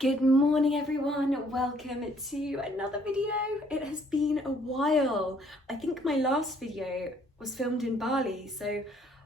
Good morning everyone, welcome to another video. It has been a while. I think my last video was filmed in Bali, so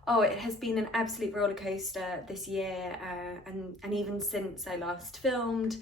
it has been an absolute roller coaster this year and even since I last filmed.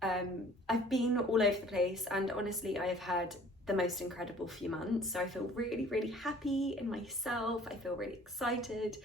I've been all over the place and honestly I have had the most incredible few months, so I feel really happy in myself. I feel really excited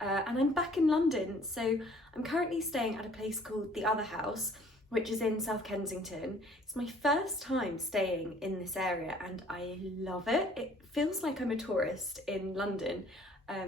and I'm back in London, so I'm currently staying at a place called The Other House, which is in South Kensington. It's my first time staying in this area and I love it. It feels like I'm a tourist in London,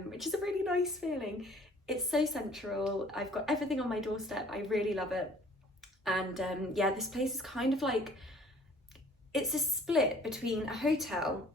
which is a really nice feeling. It's so central, I've got everything on my doorstep, I really love it. And yeah, this place is kind of like, it's a split between a hotel,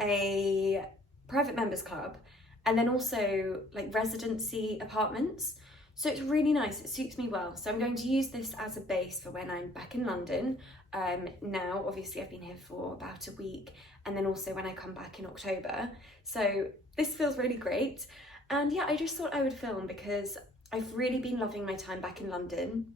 a private members club, and then also like residency apartments. So it's really nice, it suits me well. So I'm going to use this as a base for when I'm back in London. Now, obviously I've been here for about a week, and then also when I come back in October. So this feels really great. And yeah, I just thought I would film because I've really been loving my time back in London.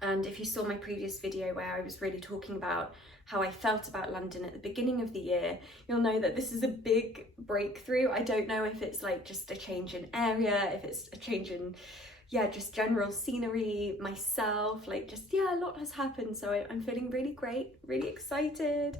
And if you saw my previous video where I was really talking about how I felt about London at the beginning of the year, you'll know that this is a big breakthrough. I don't know if it's like just a change in area, if it's a change in just general scenery, myself, like just, a lot has happened. So I'm feeling really great, really excited.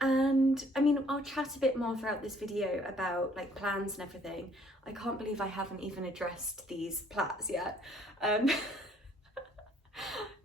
And I mean, I'll chat a bit more throughout this video about like plans and everything. I can't believe I haven't even addressed these plaits yet.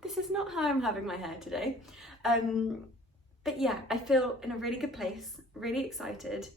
This is not how I'm having my hair today. But yeah, I feel in a really good place, really excited.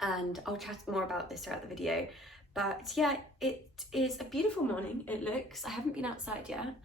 And I'll chat more about this throughout the video. But yeah, it is a beautiful morning, it looks. I haven't been outside yet,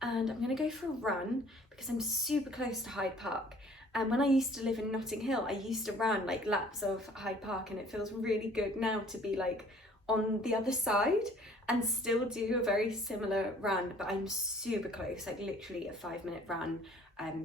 and I'm gonna go for a run because I'm super close to Hyde Park. And when I used to live in Notting Hill, I used to run like laps of Hyde Park, and it feels really good now to be like on the other side and still do a very similar run, but I'm super close, like literally a 5-minute run.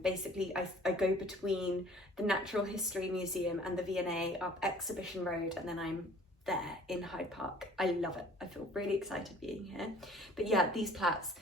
Basically I go between the Natural History Museum and the V&A up Exhibition Road, and then I'm there in Hyde Park. I love it. I feel really excited being here. But yeah, these plaits,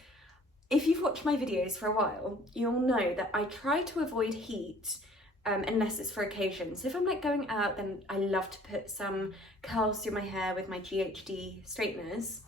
if you've watched my videos for a while, you'll know that I try to avoid heat unless it's for occasion. So if I'm like going out, then I love to put some curls through my hair with my GHD straighteners.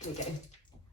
Here we go.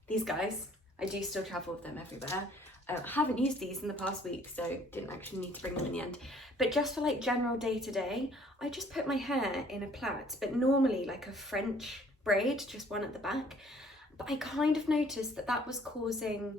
These guys, I do still travel with them everywhere. I haven't used these in the past week, so didn't actually need to bring them in the end. But just for like general day-to-day, I just put my hair in a plait, but normally like a French braid, just one at the back. But I kind of noticed that that was causing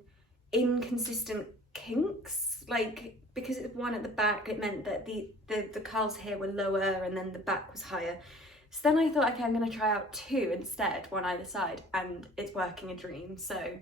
inconsistent kinks, like because it's one at the back, it meant that the curls here were lower and then the back was higher. So then I thought, okay, I'm gonna try out 2 instead, one either side, and it's working a dream. So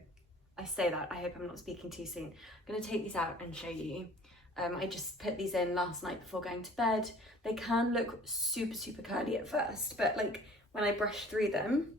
I say that, I hope I'm not speaking too soon. I'm gonna take these out and show you. I just put these in last night before going to bed. They can look super curly at first, but like when I brush through them,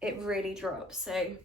it really drops. So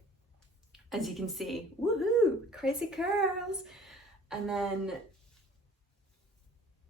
as you can see, woohoo, crazy curls. And then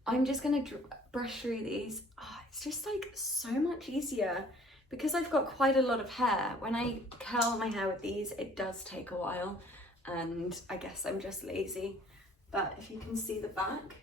I'm just gonna brush through these. It's just like so much easier because I've got quite a lot of hair. When I curl my hair with these, it does take a while, and I guess I'm just lazy. But if you can see the back,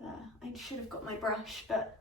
there, I should have got my brush, but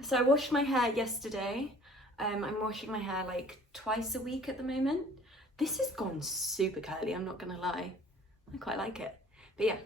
so I washed my hair yesterday. I'm washing my hair like twice a week at the moment. This has gone super curly, I'm not gonna lie. I quite like it. But yeah,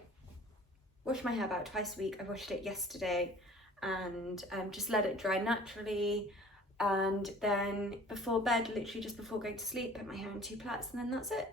wash my hair about twice a week. I washed it yesterday and just let it dry naturally. And then before bed, literally just before going to sleep, put my hair in 2 plaits, and then that's it.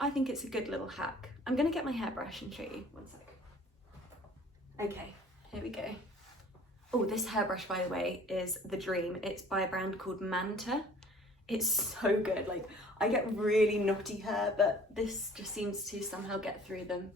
I think it's a good little hack. I'm gonna get my hairbrush and show you, one sec. Okay, here we go. Oh, this hairbrush, by the way, is the dream. It's by a brand called Manta. It's so good. Like, I get really knotty hair, but this just seems to somehow get through them.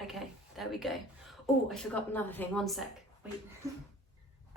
Okay, there we go. Oh, I forgot another thing, one sec, wait.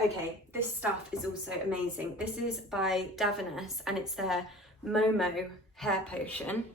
Okay, this stuff is also amazing. This is by Davines and it's their Momo hair potion.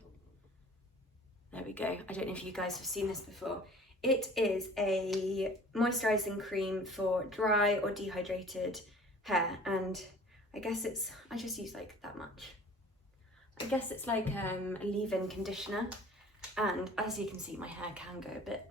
There we go. I don't know if you guys have seen this before. It is a moisturising cream for dry or dehydrated hair, and I guess I just use like that much. I guess it's like a leave-in conditioner, and as you can see my hair can go a bit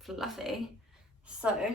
fluffy, so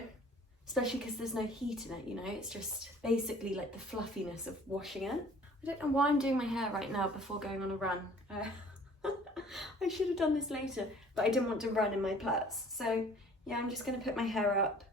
especially because there's no heat in it, you know, it's just basically like the fluffiness of washing it. I don't know why I'm doing my hair right now before going on a run. I should have done this later, but I didn't want to run in my plaits. So yeah, I'm just going to put my hair up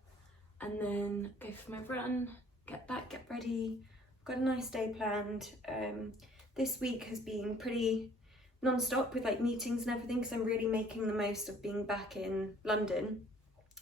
and then go for my run, get back, get ready. I've got a nice day planned. This week has been pretty non-stop with like meetings and everything, because I'm really making the most of being back in London.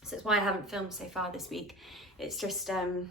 So that's why I haven't filmed so far this week. It's just, there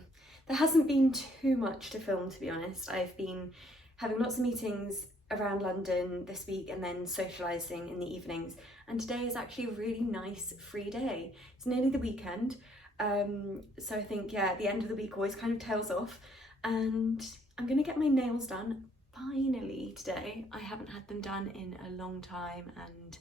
hasn't been too much to film, to be honest. I've been having lots of meetings around London this week and then socialising in the evenings. And today is actually a really nice free day. It's nearly the weekend. So I think, yeah, at the end of the week always kind of tails off. And I'm gonna get my nails done finally today. I haven't had them done in a long time, and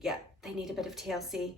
yeah, they need a bit of TLC.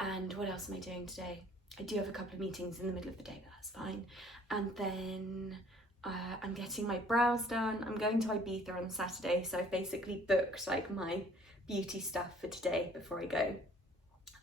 And what else am I doing today? I do have a couple of meetings in the middle of the day, but that's fine. And then I'm getting my brows done. I'm going to Ibiza on Saturday, so I've basically booked like my beauty stuff for today before I go.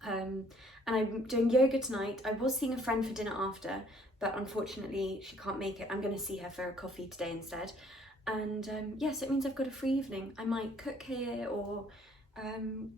And I'm doing yoga tonight. I was seeing a friend for dinner after, but unfortunately she can't make it. I'm going to see her for a coffee today instead. And yeah, so it means I've got a free evening. I might cook here or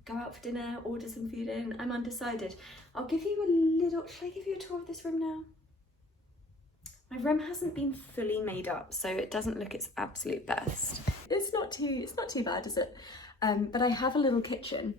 go out for dinner, order some food in. I'm undecided. I'll give you a little, should I give you a tour of this room now? My room hasn't been fully made up, so it doesn't look its absolute best. It's not too bad, is it? But I have a little kitchen.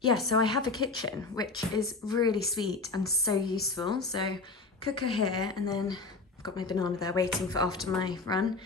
Yeah, so I have a kitchen, which is really sweet and so useful. So cooker here, and then I've got my banana there waiting for after my run.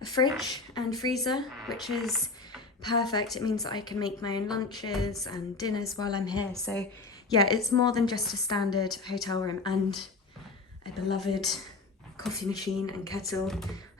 A fridge and freezer, which is perfect. It means that I can make my own lunches and dinners while I'm here. So yeah, it's more than just a standard hotel room, and a beloved coffee machine and kettle.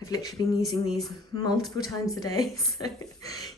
I've literally been using these multiple times a day. So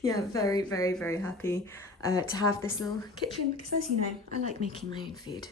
yeah, very, very, very happy to have this little kitchen, because as you know, I like making my own food.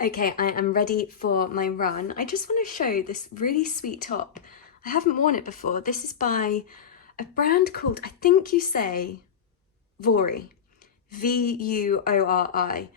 Okay, I am ready for my run. I just want to show this really sweet top. I haven't worn it before. This is by a brand called, I think you say, Vuori, Vuori.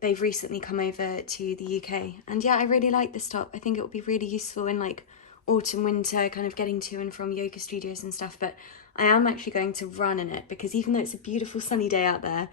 They've recently come over to the UK, and yeah, I really like this top. I think it would be really useful in like autumn, winter, kind of getting to and from yoga studios and stuff. But I am actually going to run in it, because even though it's a beautiful sunny day out there,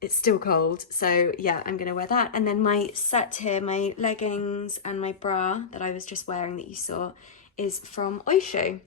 it's still cold. So yeah, I'm gonna wear that. And then my set here, my leggings and my bra that I was just wearing that you saw, is from Oysho.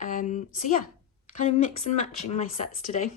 So yeah, kind of mix and matching my sets today.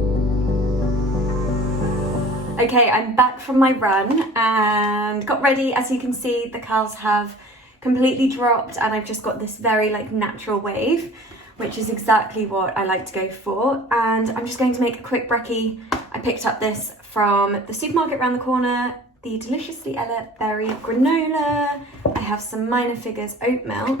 Okay, I'm back from my run and got ready. As you can see, the curls have completely dropped, and I've just got this very like natural wave, which is exactly what I like to go for. And I'm just going to make a quick brekkie. I picked up this from the supermarket around the corner, the Deliciously Ella Berry Granola. I have some Minor Figures oat milk.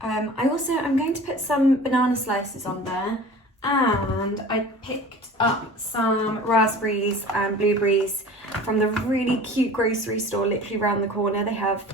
I'm going to put some banana slices on there, and I picked up some raspberries and blueberries from the really cute grocery store literally around the corner. They have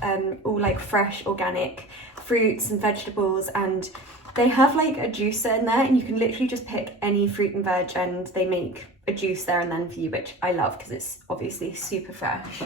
all like fresh organic fruits and vegetables, and they have like a juicer in there, and you can literally just pick any fruit and veg and they make a juice there and then for you, which I love because it's obviously super fresh.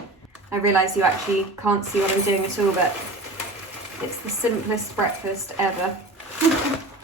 I realise you actually can't see what I'm doing at all, but it's the simplest breakfast ever.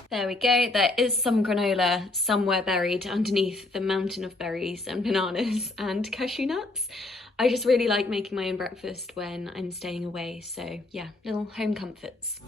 There we go. There is some granola somewhere buried underneath the mountain of berries and bananas and cashew nuts. I just really like making my own breakfast when I'm staying away. So yeah, little home comforts.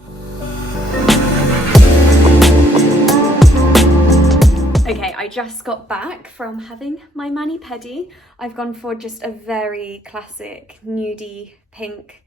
Okay, I just got back from having my mani-pedi. I've gone for just a very classic nudie pink.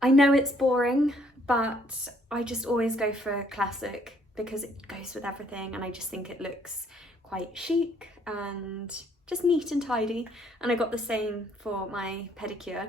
I know it's boring, but I just always go for classic because it goes with everything, and I just think it looks quite chic and just neat and tidy. And I got the same for my pedicure.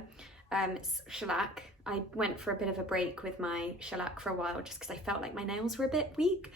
It's shellac. I went for a bit of a break with my shellac for a while just because I felt like my nails were a bit weak.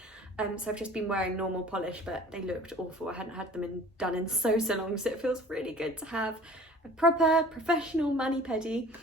So I've just been wearing normal polish, but they looked awful. I hadn't had them done in so long, so it feels really good to have a proper professional mani-pedi.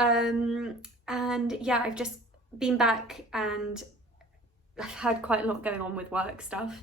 And yeah, I've just been back and I've had quite a lot going on with work stuff.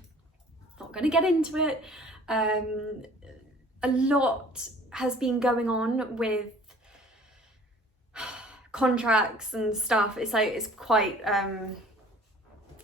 Not going to get into it. A lot has been going on with contracts and stuff. It's quite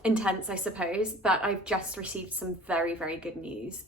intense, I suppose, but I've just received some very, very good news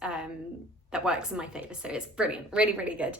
that works in my favour, so it's brilliant, really, really good,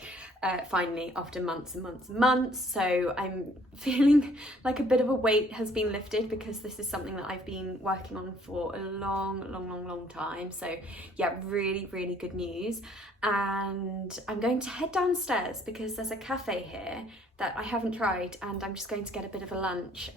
finally, after months and months and months. So I'm feeling like a bit of a weight has been lifted, because this is something that I've been working on for a long time. So yeah, really, really good news. And I'm going to head downstairs because there's a cafe here that I haven't tried, and I'm just going to get a bit of a lunch.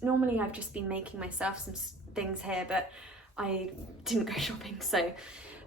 Normally I've just been making myself some things here, but I didn't go shopping, so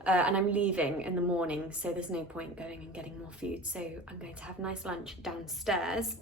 and I'm leaving in the morning, so there's no point going and getting more food, so I'm going to have a nice lunch downstairs.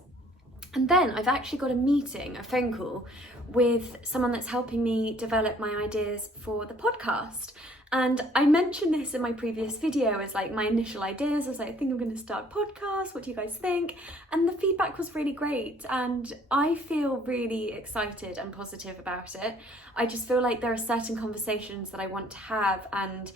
And then I've actually got a phone call with someone that's helping me develop my ideas for the podcast. And I mentioned this in my previous video as like my initial ideas. I was like, I think I'm going to start a podcast. What do you guys think? And the feedback was really great. And I feel really excited and positive about it. I just feel like there are certain conversations that I want to have. And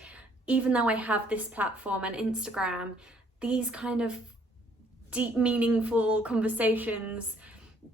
even though I have this platform and Instagram, these kind of deep, meaningful conversations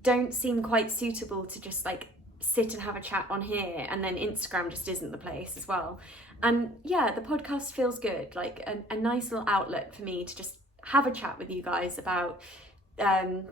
don't seem quite suitable to just like sit and have a chat on here, and then Instagram just isn't the place as well. And yeah, the podcast feels good, like a nice little outlet for me to just have a chat with you guys about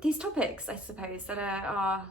these topics, I suppose, that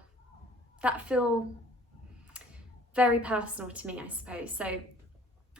feel very personal to me, I suppose. So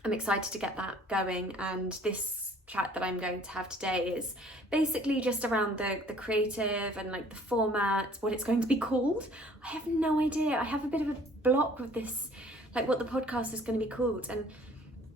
I'm excited to get that going, and this chat that I'm going to have today is basically just around the creative and like the format, what it's going to be called. I have no idea. I have a bit of a block with this, like what the podcast is going to be called. And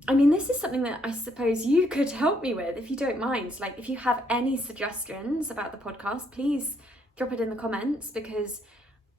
I mean, this is something that I suppose you could help me with if you don't mind. Like, if you have any suggestions about the podcast, please drop it in the comments, because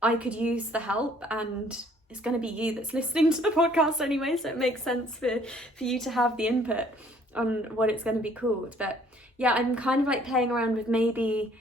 I could use the help, and it's going to be you that's listening to the podcast anyway, so it makes sense for you to have the input on what it's going to be called. But yeah, I'm kind of like playing around with maybe,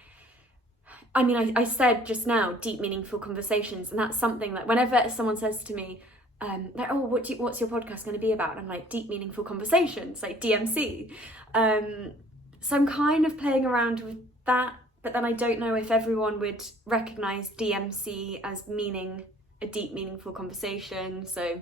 I mean, I said just now, deep, meaningful conversations, and that's something that whenever someone says to me, like, oh, what's your podcast going to be about? And I'm like, deep, meaningful conversations, like DMC. So I'm kind of playing around with that, but then I don't know if everyone would recognise DMC as meaning a deep, meaningful conversation. So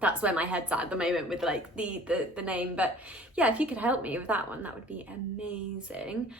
that's where my head's at the moment with like the name. But yeah, if you could help me with that one, that would be amazing.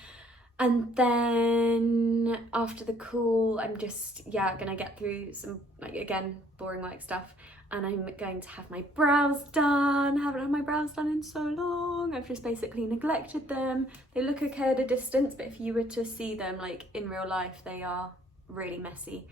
And then after the call, I'm just, gonna get through some, like, again, boring work stuff, and I'm going to have my brows done. I haven't had my brows done in so long. I've just basically neglected them. They look okay at a distance, but if you were to see them like in real life, they are really messy.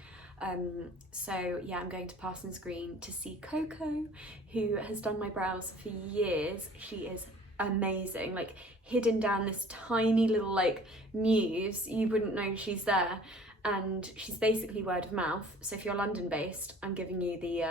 So yeah, I'm going to Parsons Green to see Coco, who has done my brows for years. She is amazing, like hidden down this tiny little like muse, you wouldn't know she's there, and she's basically word of mouth. So if you're London based, I'm giving you the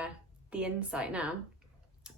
insight now.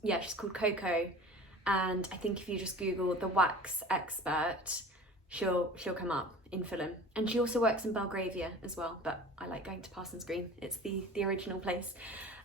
Yeah, she's called Coco, and I think if you just Google the wax expert, she'll come up in Fulham. And she also works in Belgravia as well, but I like going to Parsons Green. It's the original place.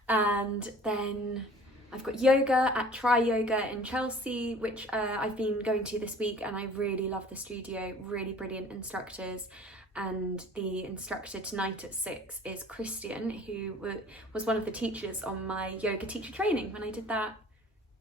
And then I've got yoga at Try Yoga in Chelsea, which I've been going to this week, and I really love the studio, really brilliant instructors. And the instructor tonight at 6 is Christian, who was one of the teachers on my yoga teacher training when I did that.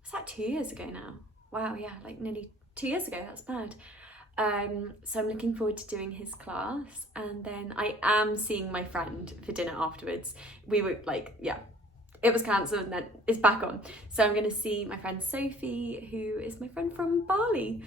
Was that 2 years ago now? Wow, yeah, like nearly 2 years ago, that's mad. So I'm looking forward to doing his class, and then I am seeing my friend for dinner afterwards. We were like, yeah, it was cancelled and then it's back on. So I'm going to see my friend Sophie, who is my friend from Bali.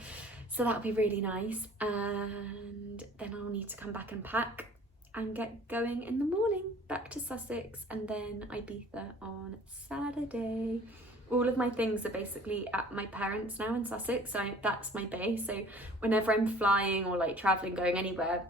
So that'll be really nice. And then I'll need to come back and pack and get going in the morning, back to Sussex, and then Ibiza on Saturday. All of my things are basically at my parents' now in Sussex, so that's my base. So whenever I'm flying or like traveling, going anywhere,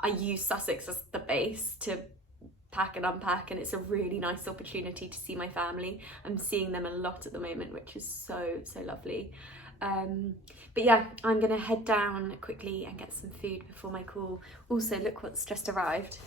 I use Sussex as the base to pack and unpack, and it's a really nice opportunity to see my family. I'm seeing them a lot at the moment, which is so lovely. But yeah, I'm gonna head down quickly and get some food before my call. Also, look what's just arrived.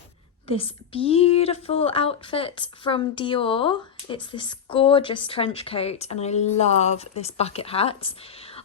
This beautiful outfit from Dior. It's this gorgeous trench coat and I love this bucket hat.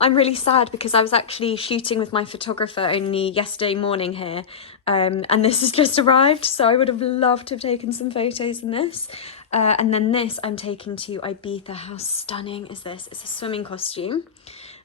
I'm really sad because I was actually shooting with my photographer only yesterday morning here, and this has just arrived, so I would have loved to have taken some photos in this. And then this I'm taking to Ibiza. How stunning is this? It's a swimming costume.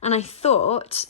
And I thought,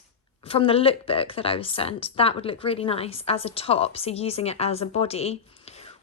from the lookbook that I was sent, that would look really nice as a top, so using it as a body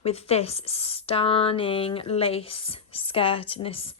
with this stunning lace skirt in this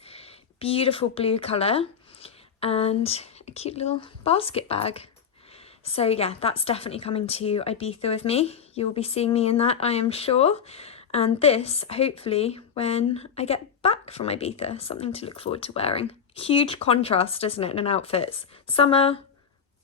beautiful blue colour and a cute little basket bag. So yeah, that's definitely coming to Ibiza with me. You will be seeing me in that, I am sure. And this, hopefully, when I get back from Ibiza, something to look forward to wearing. Huge contrast, isn't it, in outfits? Summer,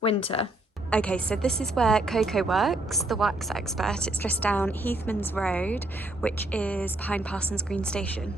winter. Okay, so this is where Coco works, the wax expert. It's just down Heathman's Road, which is behind Parsons Green Station.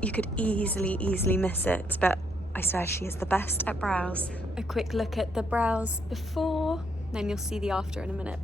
You could easily miss it, but I swear she is the best at brows. A quick look at the brows before, then you'll see the after in a minute.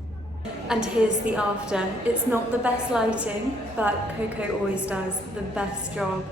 And here's the after. It's not the best lighting, but Coco always does the best job.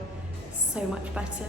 So much better.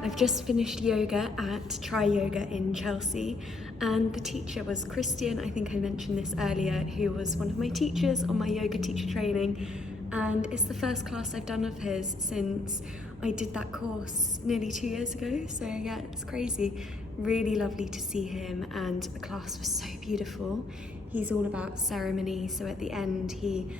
I've just finished yoga at Try Yoga in Chelsea, and the teacher was Christian. I think I mentioned this earlier, who was one of my teachers on my yoga teacher training, and it's the first class I've done of his since I did that course nearly 2 years ago. So yeah, it's crazy. Really lovely to see him, and the class was so beautiful. He's all about ceremony, so at the end he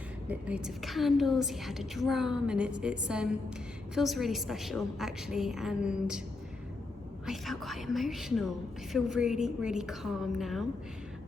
lit loads of candles, he had a drum, and it feels really special actually, and I felt quite emotional. I feel really calm now,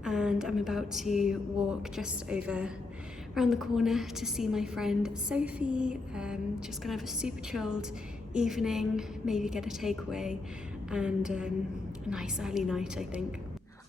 and I'm about to walk just over around the corner to see my friend Sophie. Just gonna have a super chilled evening, maybe get a takeaway, and a nice early night, I think.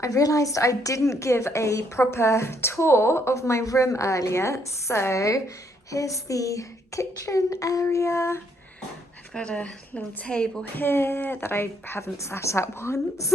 I realised I didn't give a proper tour of my room earlier, so here's the kitchen area. I've got a little table here that I haven't sat at once.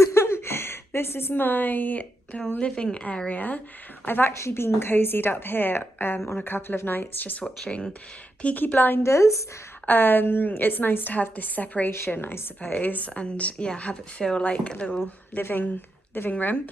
This is my little living area. I've actually been cozied up here on a couple of nights just watching Peaky Blinders. It's nice to have this separation, I suppose, and yeah, have it feel like a little living room.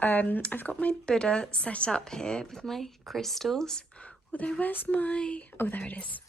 I've got my Buddha set up here with my crystals. Although where's my... oh, there it is.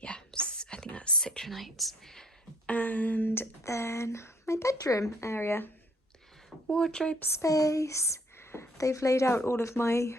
Yeah, I think that's citronite. And then my bedroom area. Wardrobe space. They've laid out all of my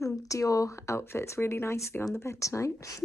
little Dior outfits really nicely on the bed tonight.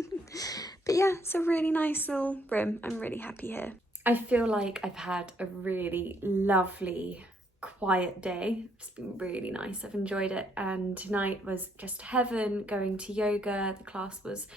But yeah, it's a really nice little room. I'm really happy here. I feel like I've had a really lovely quiet day. It's been really nice. I've enjoyed it, and tonight was just heaven. Going to yoga, the class was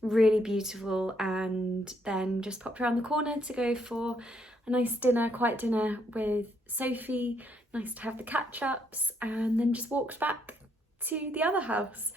really beautiful, and then just popped around the corner to go for a nice dinner, quiet dinner with Sophie. Nice to have the catch-ups, and then just walked back to the other house.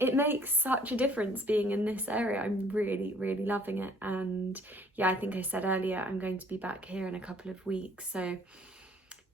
It makes such a difference being in this area. I'm really loving it, and yeah, I think I said earlier I'm going to be back here in a couple of weeks, so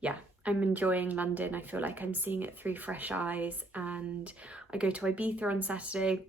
yeah, I'm enjoying London. I feel like I'm seeing it through fresh eyes, and I go to Ibiza on Saturday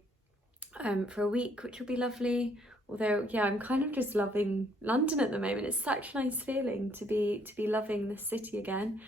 for a week, which will be lovely. Although yeah, I'm kind of just loving London at the moment. It's such a nice feeling to be loving this city again.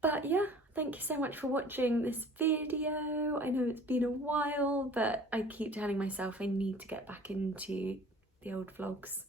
But yeah, thank you so much for watching this video. I know it's been a while, but I keep telling myself I need to get back into the old vlogs.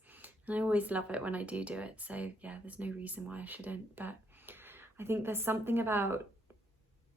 And I always love it when I do it, so yeah, there's no reason why I shouldn't. But I think there's something about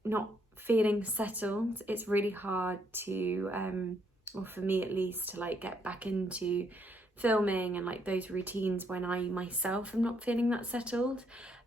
not feeling settled. It's really hard to, or for me at least, to like get back into filming and like those routines when I myself am not feeling that settled.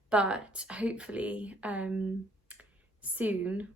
But hopefully soon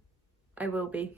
I will be.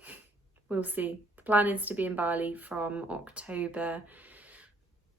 We'll see. The plan is to be in Bali from October,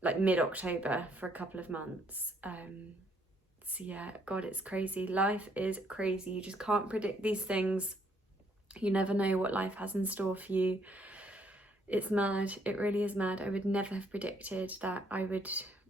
like mid-October, for a couple of months. So yeah, God, it's crazy. Life is crazy. You just can't predict these things. You never know what life has in store for you. It's mad. It really is mad. I would never have predicted that I would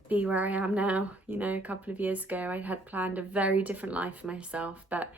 be where I am now. You know, a couple of years ago, I had planned a very different life for myself, but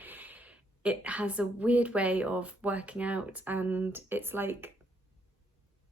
it has a weird way of working out, and it's like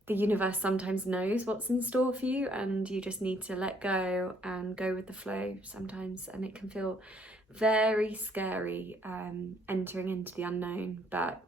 the universe sometimes knows what's in store for you, and you just need to let go and go with the flow sometimes. And it can feel very scary entering into the unknown, but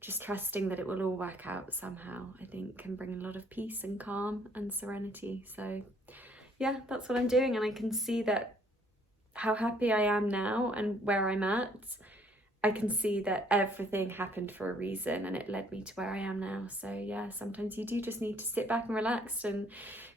just trusting that it will all work out somehow, I think, can bring a lot of peace and calm and serenity. So yeah, that's what I'm doing, and I can see that how happy I am now and where I'm at. I can see that everything happened for a reason, and it led me to where I am now. So yeah, sometimes you do just need to sit back and relax and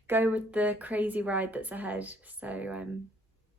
go with the crazy ride that's ahead. So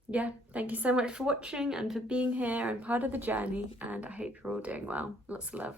yeah, thank you so much for watching and for being here and part of the journey, and I hope you're all doing well. Lots of love.